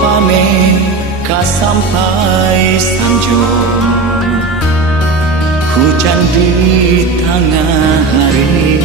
rupane ka sampai sanjung, hujan di tengah hari.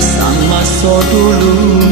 Sama so dulu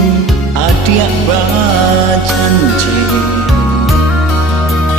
adik berjanji,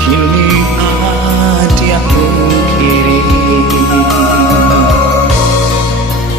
kini adik mengkiri.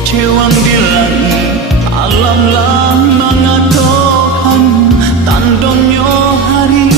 Cewang di langit alam lah mengatakan, tandonyo hari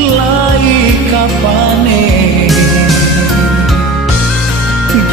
lai kapane.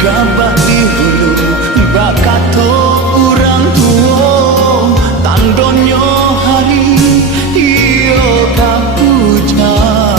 Gabah di hulu bakato orang tua, tandonyo hari iyo kapujan.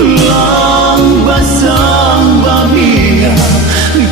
Lang basang babia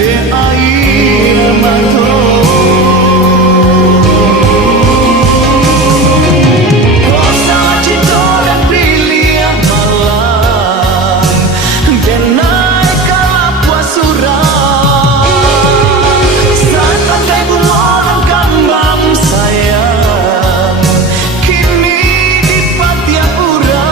de air mato.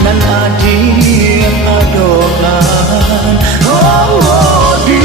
Nan adik adohan, oh di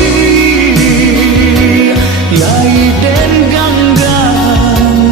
lai den ganggang,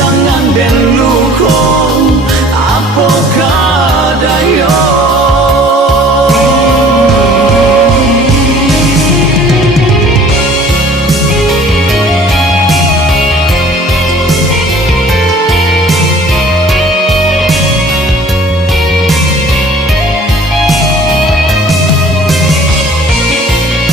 tangan den luko, apakah dayo.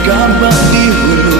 Gabah di hulu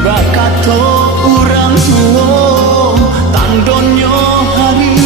bakato orang tua, tandonyo hari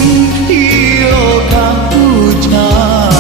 iyo kapujan.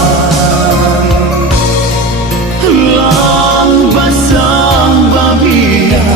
Lang basang babia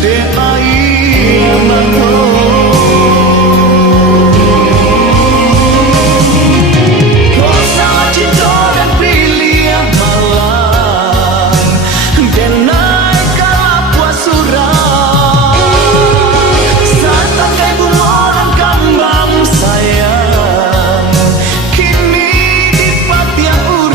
de air mato.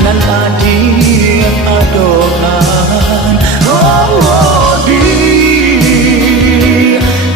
Nan adik adohan, oh di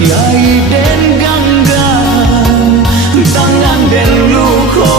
lai den ganggang, tangan den luko,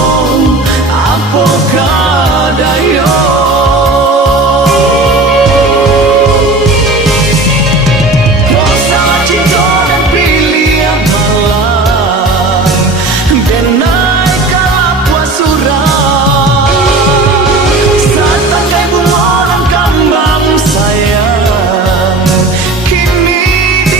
apakah dayo.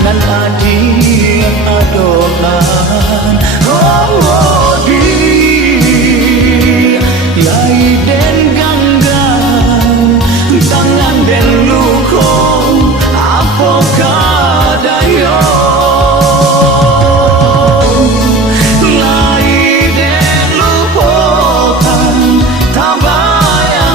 Nan adik adohan, oh